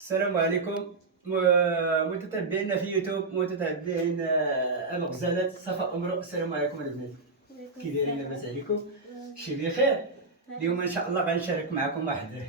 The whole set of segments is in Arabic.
السلام عليكم متتبعينا في يوتيوب، متتبعين الغزالات صفاء أمرو. السلام عليكم البنات، كي دايرين؟ لاباس عليكم؟ شي بخير؟ اليوم ان شاء الله غنشارك معكم واحد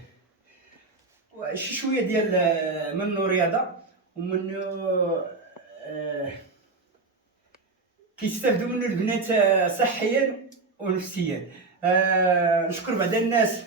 شي شويه ديال منو رياضه ومنو كيستافدوا منه البنات صحيا ونفسيا. نشكر بعض الناس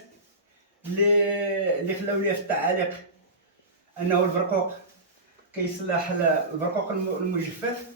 اللي خلاو لي في التعاليق انه البرقوق كيصلح البرقوق المجفف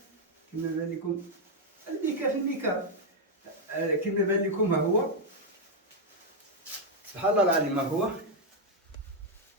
كما بان لكم الميكا في الميكا. كما بان لكم ها هو، سبحان الله العظيم، ها هو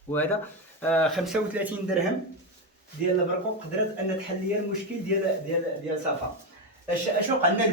وهذا 35 درهم ديال البرقوق قدرت ان تحل لي المشكل ديال صفا. اش وقع لنا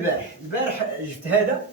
البارح جبت هذا،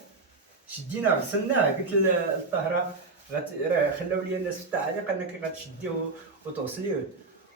شديناه غسلناه، قلت للطاهره راه خلاو لي الناس في التعليق انك غتشديه وتغسليه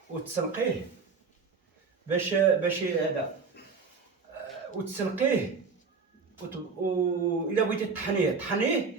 وتسلقيه باش هذا وتسلقيه الا بغيتي طحنيه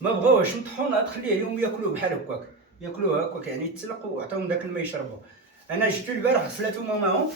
ما بغاوش مطحون، تخليه يوم ياكلوه بحال هكاك، ياكلوه هكاك يعني يتسلق وعطاهم داك الماء يشربوه. انا جبتو البارح غسلاتو ماماهم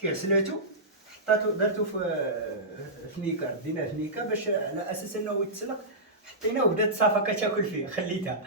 كي غسلاتو حطاتو درتو في ميكا، ديناه في ميكا باش على اساس انه يتسلق. حطيناه وبدات صافا كتاكل فيه، خليتها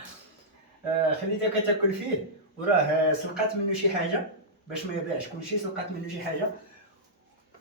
كتاكل فيه، وراه سلقات منه شي حاجه باش ما يضيعش كلشي، سلقات منه شي حاجه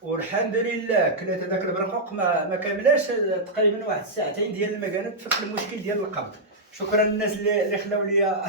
والحمد لله. كلات هذاك البرقوق ما كاملاش تقريبا واحد الساعتين ديال ما كانت تفك المشكل ديال القبض. شكرا للناس اللي خلاو لي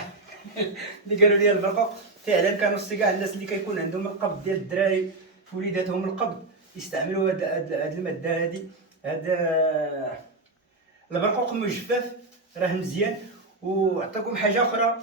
اللي قالوا لي البرقوق فعلا كانوا كاع الناس اللي كيكون عندهم القبض ديال الدراري في وليداتهم القبض يستعملوا هاد الماده هاد البرقوق المجفف، راه مزيان. وعطيكم حاجه اخرى،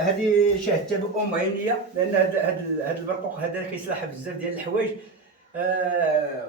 هذه شاهدتها بأم عينيا، لان هذا البرقوق هذا كيصلح بزاف ديال الحوايج.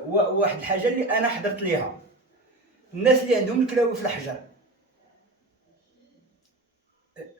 واحد الحاجه اللي انا حضرت ليها، الناس اللي عندهم الكلاوي في الحجر،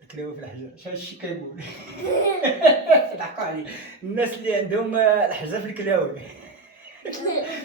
الكلاوي في الحجر شي كيقول ضحكوا علي. الناس اللي عندهم الحجر في الكلاوي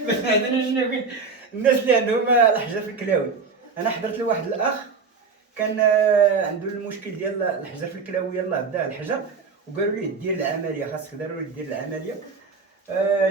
بس عندنا شنو قلت؟ الناس اللي عندهم الحجر في الكلاوي، انا حضرت لواحد الاخ كان عنده المشكل ديال الحجر في الكلاوي، يلاه بدا الحجر وقالوا ليه دير العمليه، خاصك ضروري دير العمليه.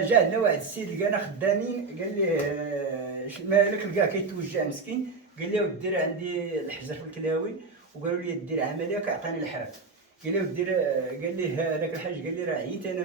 جا عندنا واحد السيد لقانا خدامين، قال ليه مالك؟ لقاه كيتوجع مسكين، قال لي ودي راه عندي الحجر في الكلاوي وقالوا لي دير عمليه، كيعطيني الحرف. قال لي ودير، قال لي هذاك الحاج قال لي راه عييت انا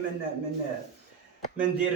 من ندير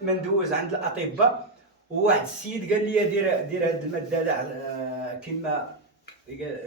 ما ندوز عند الاطباء. وواحد السيد قال لي دير هاد الماده هذا كما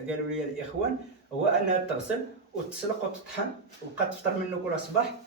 قالوا لي الاخوان، هو انها تغسل وتسلق وتطحن وبقى تفطر منه كل صباح،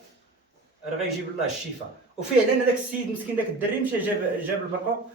راه غيجيب الله الشفاء. وفعلا هذاك السيد مسكين داك الدري مشى جاب البرقوق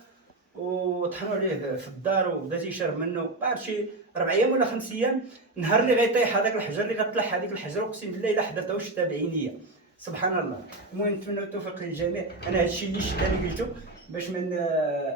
وطحنوا عليه في الدار وبدا تيشرب منه، بعد شي 4 ايام ولا 5 ايام، نهار اللي غيطيح هذاك الحجر اللي غطلع هذيك الحجره، اقسم بالله الا حضرتها وشفتها بعينيا، سبحان الله. المهم نتمنى التوفيق للجميع. انا هذا الشيء اللي شدني قلته باش من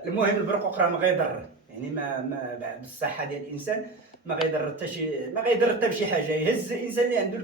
المهم البرقوق راه ما غيضر، يعني ما بالصحه ديال الانسان ما غيضر حتى شي، ما غيضر حتى بشي حاجه. يهز الانسان اللي عنده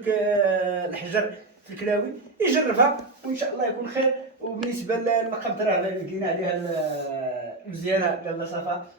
الحجر في الكلاوي يجربها وان شاء الله يكون خير. وبالنسبه للقبض راه لقينا عليها مزيانه، لاله صفا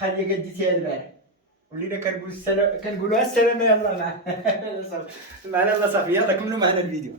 قال لي قديتيها البارح، ولينا كنقولوها السلامه يلاه معنا لاله صافي. يلا كملوا معنا الفيديو.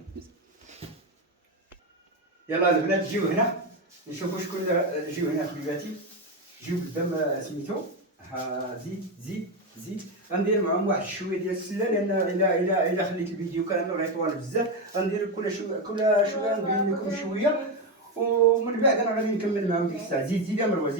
يلا البنات جيو هنا نشوفوا شكون جيو هنا حبيباتي، جيو قدام سميتو. زيد غندير معهم واحد شويه ديال السله، لان الا خليت الفيديو كامل غيطول بزاف. غندير كل شويه نبين لكم شويه، ومن بعد انا غادي نكمل معهم ديك الساعه. زيد يا مروه،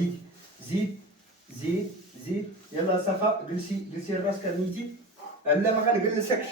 زيد. يلا صفا جلسي راسك نيتي. لا ما غنجلسكش،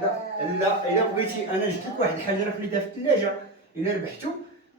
لا الا بغيتي انا جبت لك واحد الحجره خليتها في الثلاجه، الا ربحتو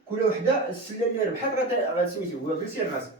كل وحده السله اللي ربحت غتسميتو جلسي راسك.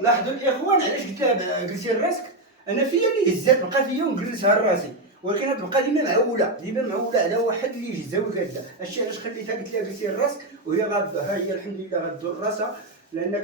لاحظوا الاخوان علاش قلت لها جلسي راسك، انا فيا اللي هزات بقى فيا ونجلسها لراسي، ولكن تبقى ديما معوله على واحد اللي يجزاوك هكذا. هادشي علاش خليتها قلت لها جلسي راسك، وهي ها هي الحمد لله غدور راسها، لان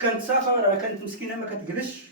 كانت صافا، راه كانت مسكينه ما كتجلسش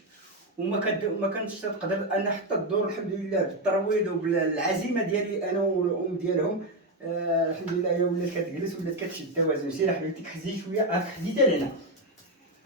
وما كانتش تقدر انا حتى الدور. الحمد لله بالترويض وبالعزيمه ديالي انا والام ديالهم، الحمد لله هي ولات كتجلس ولات كتشد التوازن. سير حبيبتي حزي شويه، حزيتها لهنا،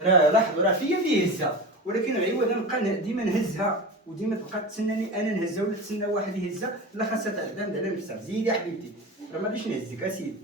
راه لاحظوا راه فيا اللي هزها، ولكن عوض نبقى ديما نهزها وديما تبقى تسناني انا نهزها ولا تسنى واحد يهزها، لا خاصها تعتمد على نفسها. زيد يا حبيبتي، راه ما غاديش نهزك، اسيدي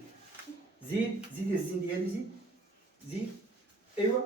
زيد زيد يا الزين ديالي، زيد زيد، ايوا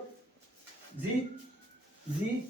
زيد زيد،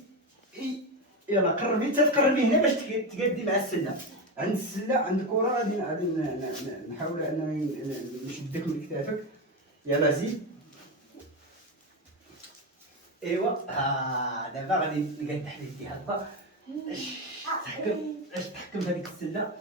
يلا قربي تقربي هنا باش تقادي مع السله. عند السله عند الكره غادي نحاول انني نشدك من كتافك. يلا زيد، ايوا دابا غادي نقاد حبيبتي هكا باش تحكم في هذيك السله.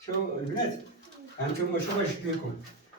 شو البنات هانتوما شوفوا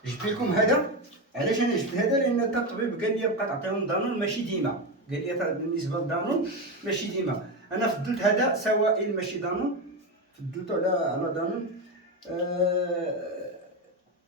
جبت لكم هذا. علاش انا جبت هذا؟ لان الطبيب قال لي بقى تعطيهم دانون ماشي ديما، قال لي بالنسبه للدانون ماشي ديما. انا فضلت هذا سوائل ماشي دانون، فضلته على دانون.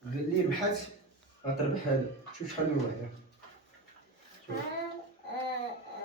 قال لي البحث غتربح هذا. شوف شحال هو هذا،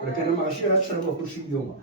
ولكن انا ماشي غتشربوا كلشي اليوم.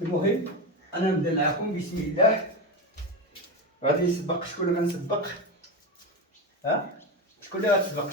المهم انا نبدا معكم بسم الله. غادي نسبق. شكون اللي غنسبق؟ ها شكون اللي غتسبق؟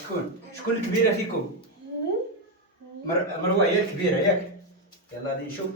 شكون الكبيره فيكم؟ مروه هي الكبيره ياك؟ يلا غادي نشوف.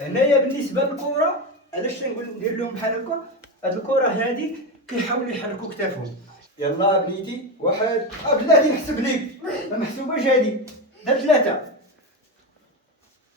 هنايا بالنسبه للكره، علاش تنقول ندير لهم بحال هكا؟ هاد الكره هادي كيحاولوا يحركوا كتافهم. يلا بنيتي، واحد بلاتي نحسب ليك، ما محسوباش هادي. دار 3،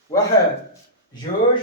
1 2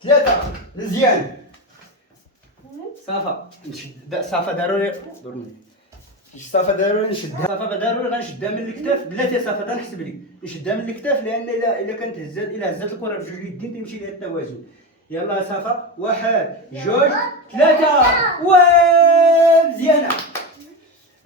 3. مزيان صافا نشد. صافا ضروري صافا ضروري نشدها. صافا ضروري غنشدها من الكتاف. بلاتي صافا غنحسب لك نشدها من الكتاف، لان الا كانت هزات الكره بجوج اليدين تيمشي لها التوازن. يلا صافا، 1 2 3. مزيانه.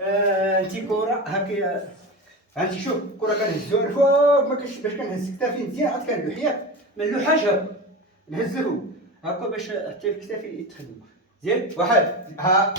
انتي كره هاكي، هانتي شوف الكره كنهزوها لفوق، ما كاينش باش كنهز كتافي مزيان. عاد كنلوح ما نلوحهاش هكا، نهزه هكا باش حتى الكتاف يتخدم زين. 1 ها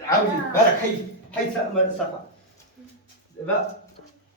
عاودي بارك. حيد صافا. دابا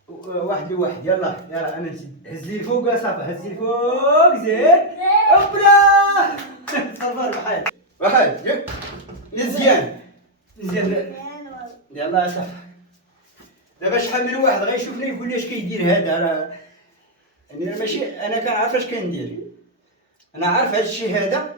1 لواحد. يلا انا نزيد. هز لي الفوق صافا، هز لي الفوق زين. اوبلا صافا بحال 1 مزيان. يلا صافا. دابا شحال من واحد غيشوفني يقول لي اش كيدير هذا؟ راه انا ماشي، انا كنعرف اش كندير. انا عارف هذا الشيء هذا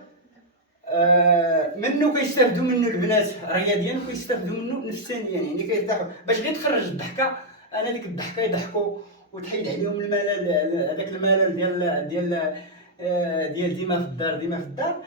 منه كيستافدوا منه البنات رياضيا، وكيستافدوا منه نفسانيا. يعني كيرتاحوا باش غير تخرج الضحكه. انا ديك الضحكه يضحكوا وتحيد عليهم الملل، هذاك الملل ديال ديما في الدار.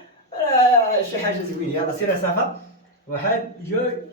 شي حاجه زوينه. يلا سير صافا. 1 2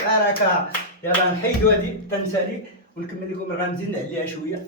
حركه. يلا نحيدوا هذه تنسالي ونكمل لكم. غنزيد نعليها شويه.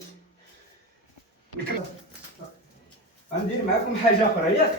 غندير معكم حاجه اخرى ياك؟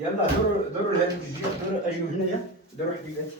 يلا دوروا لهاد الجهه، دوروا اجيو هنايا، دوروا حبيباتي،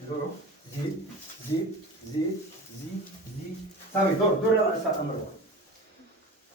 دوروا. زيد صافي. دور صافي مروه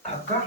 هكا.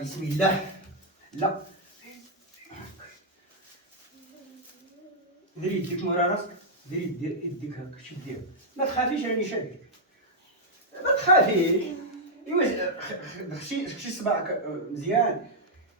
بسم الله. لا ديري يديك مورا راسك، دير يديك هكا. شوف دير، ما تخافيش راني شادك، ما تخافيش. ايوا خشي صباعك مزيان.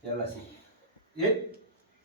يلا سيدي.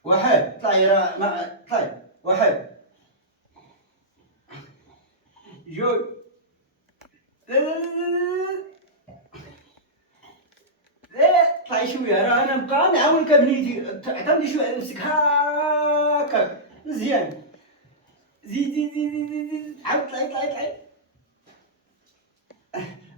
1 طلعي. راه ما طلعي. 1 2 طلعي شويه. راه انا نبقى نعاونك بنيتي، اعتمدي شويه على نفسك هاكا مزيان. زيد عاود طلعي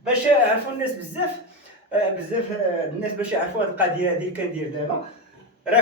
باش يعرفوا الناس بزاف الناس باش يعرفوا هاد القضيه هادي اللي كندير دابا. راه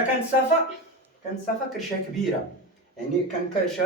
كانت صافا كرشه كبيره، يعني كان كرشه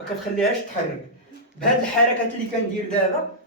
ما كتخليهاش تحرك. بهاد الحركات اللي كندير دابا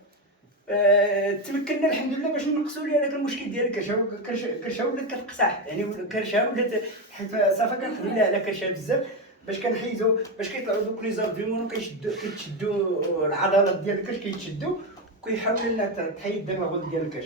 تمكنا الحمد لله باش نقصوا لي هذاك المشكل ديال الكرشه ولات كتقصح. يعني الكرشه ولات، حيت صافا كنخدم لها على كرشه بزاف باش كنحيدو، باش كيطلعوا دوك لي زابدومون كيتشدوا العضلات ديال الكرش، كيتشدوا وكيحاول انها تحيد داك الغد ديال الكرش.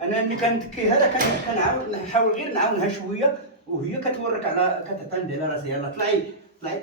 انا ملي كنتكي هذا كنعاود نحاول غير نعاونها شويه وهي كتورك على كتعتمد على راسها. يلا طلعي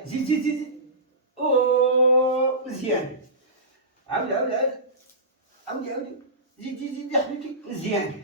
زيد مزيان. عاودي زيد يا حبيبتي مزيان.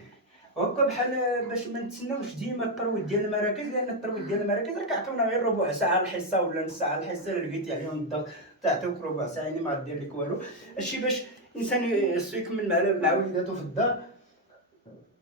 وهكا بحال باش ما نتسناوش ديما الترويض ديال المراكز، لان الترويض ديال المراكز راه كيعطيونا غير ربع ساعه الحصه ولا نص ساعه الحصه. الا لقيتي عليهم الضغط تعطيوك ربع ساعه يعني ما دير لك والو. هادشي باش الانسان خصو يكمل مع وليداتو في الدار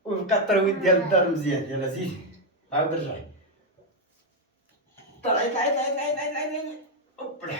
ويبقى الترويض ديال الدار مزيان. يلا زيد عاود رجعي طلعي طلعي طلعي طلعي طلعي طلعي اوبلا.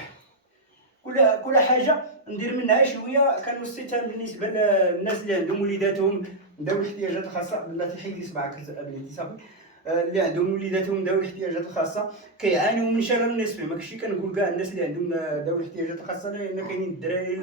كل حاجه ندير منها شويه كنوصيتها بالنسبه للناس اللي عندهم وليداتهم ذوي الاحتياجات الخاصه. بلاتي حيدي صبعك بنتي صافي. اللي عندهم وليداتهم ذوي الاحتياجات الخاصه كيعانيو من شلل النصفي. ماكشي كنقول كاع الناس اللي عندهم ذوي الاحتياجات الخاصه، لان كاينين الدراري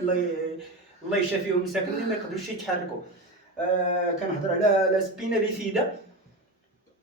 الله يشافيهم مساكنين ما يقدروش يتحركوا. كنهضر على سبينا بيفيدا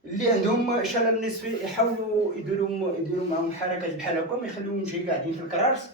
اللي عندهم شلل نصفي، يحاولوا يديروا معاهم حركات بحال هكا، ما يخليوهمش قاعدين في الكرارس.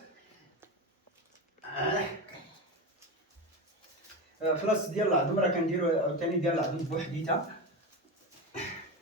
فلاص ديال العظم راه كنديرو عاوتاني ديال العظم بوحديتها.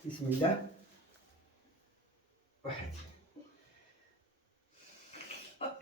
بسم الله. 1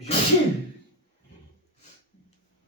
2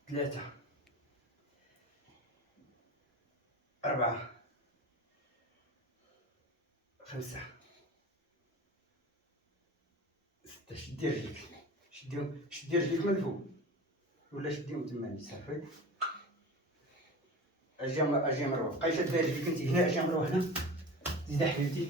3 4 5 6. شدي رجليك، شدي رجليك من الفوق ولا شديهم تما صافي. اجي مروه، بقاي شاده رجليك انت هنا. اجي مروه هنا، زيد حبيبتي.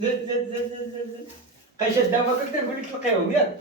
زيد بقاي شاده ما كنت نقول لك تلقيهم ياك.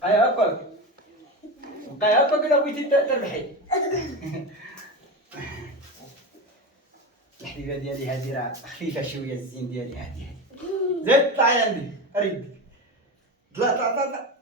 بقاي هكاك، بقاي هكاك الا بغيتي تربحي. الحبيبه ديالي هادي راه خفيفه شويه، الزين ديالي هادي. زيد طلعي عندي اريد. طلع.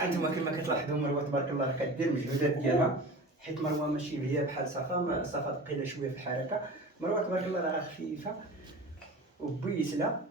انتما كما كتلاحظوا مروه تبارك الله راه كدير المجهودات ديالها، حيت مروه ماشي هي بحال صفا. صفا ثقيله شويه في الحركه، مروه تبارك الله راه خفيفه وبيسله.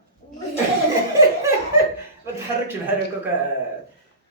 ما تتحركش بحال هكاك.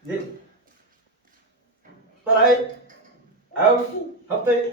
زيد طلعي عاود هبطي.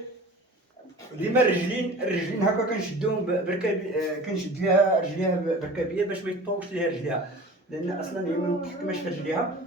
ديما الرجلين هكا كنشدوهم بركابي. كنشد ليها رجليها بركابيه باش ما يطوش ليها رجليها، لان اصلا هي ما متحكماش في رجليها.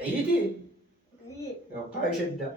عييتي بقاي شاده.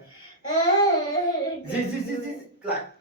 زيد طلع.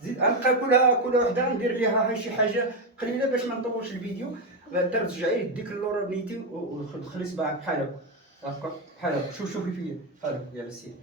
زيد غنبقى كل وحده ندير ليها شي حاجه قليله باش ما نطولش الفيديو. ترجعي يديك اللورا بنيتي ودخلي صباعك بحال هكا بحال هكا. شوفي فيا بحال هكا. يلا سير،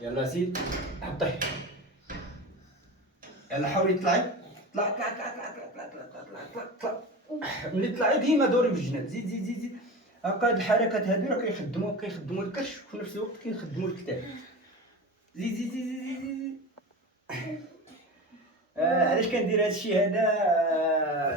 يلا زيد هبطي. يلا حاولي طلعي. طلع. ملي تطلعي ديما دوري بالجناب. زيد هكا. هاد الحركات هادو راه كيخدموا الكرش وفي نفس الوقت كيخدموا الكتاف. زيد. علاش كندير هادشي هذا؟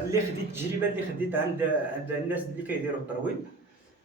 اللي خديت التجربه اللي خديتها عند الناس اللي كيديروا الترويض.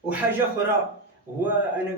وحاجه اخرى، هو انا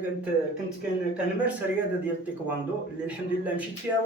كنت كنمارس رياضه ديال التايكواندو اللي الحمد لله مشيت فيها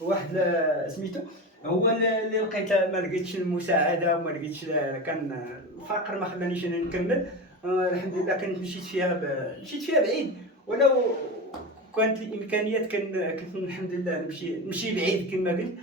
واحد سميتو. هو اللي لقيتها ما لقيتش المساعده وما لقيتش، كان الفقر ما خلانيش انا نكمل. الحمد لله كنت مشيت فيها بعيد، ولو كانت الامكانيات كنت الحمد لله نمشي بعيد كما قلت،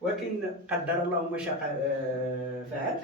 ولكن قدر الله ما شاء فعل.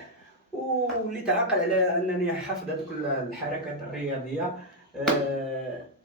وليت عاقل على انني حافظ هذوك الحركات الرياضيه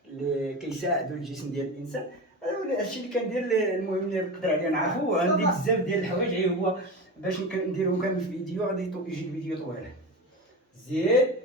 اللي كيساعدوا الجسم ديال الانسان. هذا الشيء اللي كندير. المهم اللي نقدر عليه نعرفو. عندي بزاف ديال الحوايج غير هو باش نديرهم كامل في فيديو غادي يجي الفيديو طويل. زيد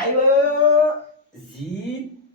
ايوا زيد.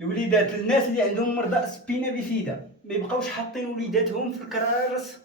الوليدات، الناس اللي عندهم مرضى سبينا بيفيدا ما يبقاوش حاطين وليداتهم في الكرارس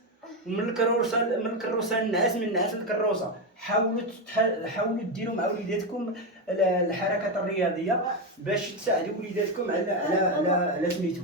من الكروسه النعاس، من النعاس للكروسه. حاولوا ديروا مع وليداتكم الحركات الرياضيه باش تساعدوا وليداتكم على سميتو،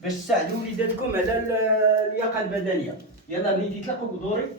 باش تساعدوا وليداتكم على اللياقه البدنيه. يلا بنيتي تلاقوا دوري.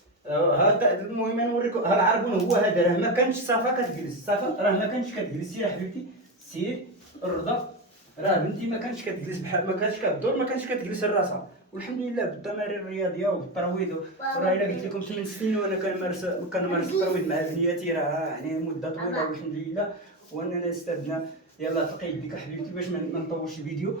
هذا المهم نوريكم. ها العربون هو هذا راه ما كانش صافا كتجلس. صافا راه ما كانش كتجلس. سير حبيبتي سير. الرضا راه بنتي ما كانش كتجلس بحال ما كانش كدور، ما كانش كتجلس راسها. والحمد لله بالتمارين الرياضيه وبالترويض. وراه الا قلت لكم 8 سنين وانا كنمارس الترويض مع بنياتي، راه يعني مده طويله والحمد لله واننا استفدنا. يلا تلقي يديك حبيبتي باش ما نطولش الفيديو.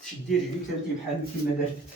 تشدي رجليك ترتي بحال كيما درت.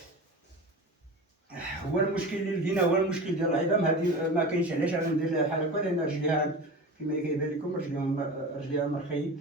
هو المشكل اللي لقينا هو المشكل ديال العظام. هذه ما كاينش علاش انا ندير لها بحال هكا، لان رجليها كما كيبان لكم رجليها مرخيين.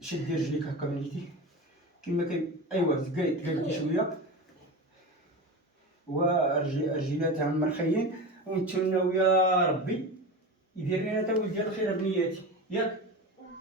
شدي رجليك هكا بنيتي كما ايوا تقيدي شويه. ورجيلاتهم مرخيين، ونتمناو يا ربي يدير لنا تا ولد ديال الخير بنياتي ياك.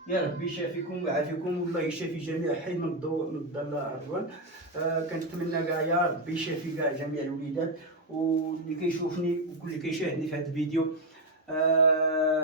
يا ربي يشافيكم ويعافيكم، والله يشافي جميع حي من الضال عدوان. كنتمنى كاع يا ربي يشافي كاع جميع الوليدات واللي كيشوفني وكل اللي كيشاهدني في هذا الفيديو.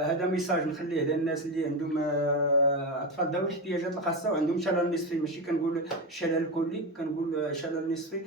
هذا ميساج نخليه للناس اللي عندهم اطفال ذوي الاحتياجات الخاصه وعندهم شلل نصفي، ماشي كنقول شلل كلي، كنقول شلل نصفي.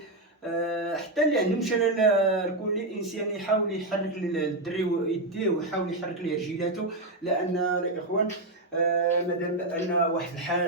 حتى اللي عندهم شلل الكلي، الانسان يحاول يحرك للدري يديه ويحاول يحرك ليه رجيلاته، لان الاخوان مادام ان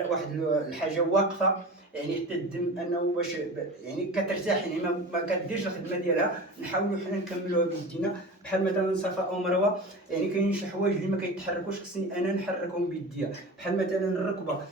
واحد الحاجه واقفه، يعني حتى الدم انه باش يعني كترتاح، يعني ما كديرش الخدمه ديالها. نحاولوا حنا نكملوها بيدينا، بحال مثلا صفاء ومروه، يعني كاين شي حوايج اللي ما كيتحركوش خصني انا نحركهم بيديا، بحال مثلا الركبه،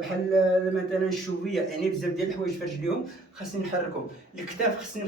بحال مثلا الشوفيه، يعني بزاف ديال الحوايج في رجليهم خاصني نحركهم. الكتاف خصني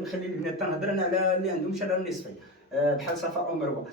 نخلي البنات، تنهضر انا على اللي عندهم شلل نصفي بحال صفاء ومروه.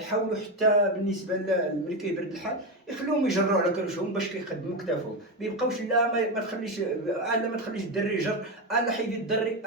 حاولوا حتى بالنسبه ملي كيبرد الحال يخلوهم يجروا على كرشهم باش كيخدموا كتافهم، ما يبقاوش لا ما تخليش لا ما تخليش الدري يجر، لا حيدي الدري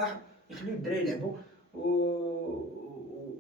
يخليو الدراري يلعبوا.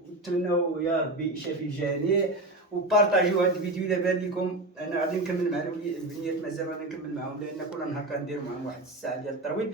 ونتمنوا يا ربي يشافي الجميع، وبارطاجيو هذا الفيديو الا بان لكم. انا غادي نكمل مع البنيات، مازال غادي نكمل معاهم لان كل نهار كندير معاهم واحد الساعه ديال الترويض.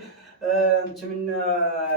نتمنى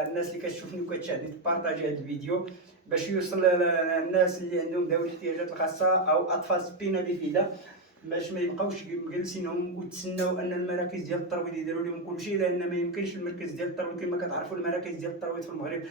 الناس اللي كتشوفني وكتشاهدني تبارطاجي هذا الفيديو باش يوصل للناس اللي عندهم ذوي الاحتياجات الخاصه او اطفال سبينا بفدا، باش ما يبقاوش جالسينهم وتسناو ان المراكز ديال الترويض يديروا لهم كلشي، لان ما يمكنش المركز ديال الترويض كما كتعرفوا المراكز ديال الترويض في المغرب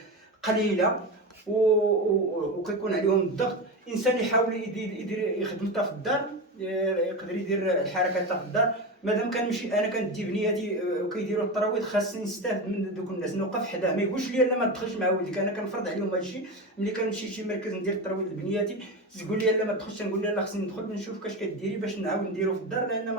قليله وكيكون عليهم الضغط. الانسان يحاول يدير يخدم حتى في الدار، يقدر يدير الحركات حتى في الدار. مادام كنمشي انا كندي بنياتي وكيديروا التراويض، خاصني نستافد من دوك الناس، نوقف حداه، ما يقولش لي لا ما تدخلش مع ولدك. انا كنفرض عليهم هذا الشيء. ملي كنمشي شي مركز ندير التراويض لبنياتي تقول لي لا ما تدخلش، نقول لها لا خصني ندخل نشوف كاش كديري باش نعاود نديرو في الدار، لان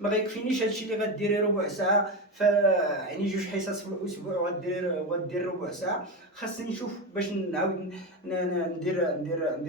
ما غيكفينيش هذا الشيء اللي غديري ربع ساعه يعني 2 حصص في الاسبوع وغدير ربع ساعه. خاصني نشوف باش نعاود ندير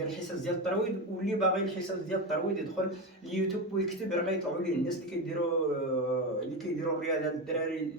الحصص ديال الترويض. واللي باغي الحصص ديال الترويض يدخل اليوتيوب ويكتب، راه غيطلعوا ليه الناس اللي كيديروا الرياضه للدراري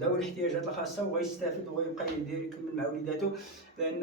ذوي الاحتياجات الخاصه، وغيستافد وغيبقى يكمل مع وليداتو. لان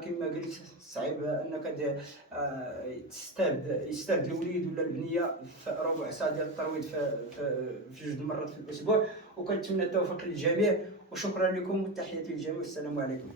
كما قلت صعيب انك يستافد الوليد ولا البنيه في ربع ساعه ديال الترويض في 2 مرات في الاسبوع. وكنتمنى التوفيق للجميع، وشكرا لكم وتحياتي للجميع والسلام عليكم.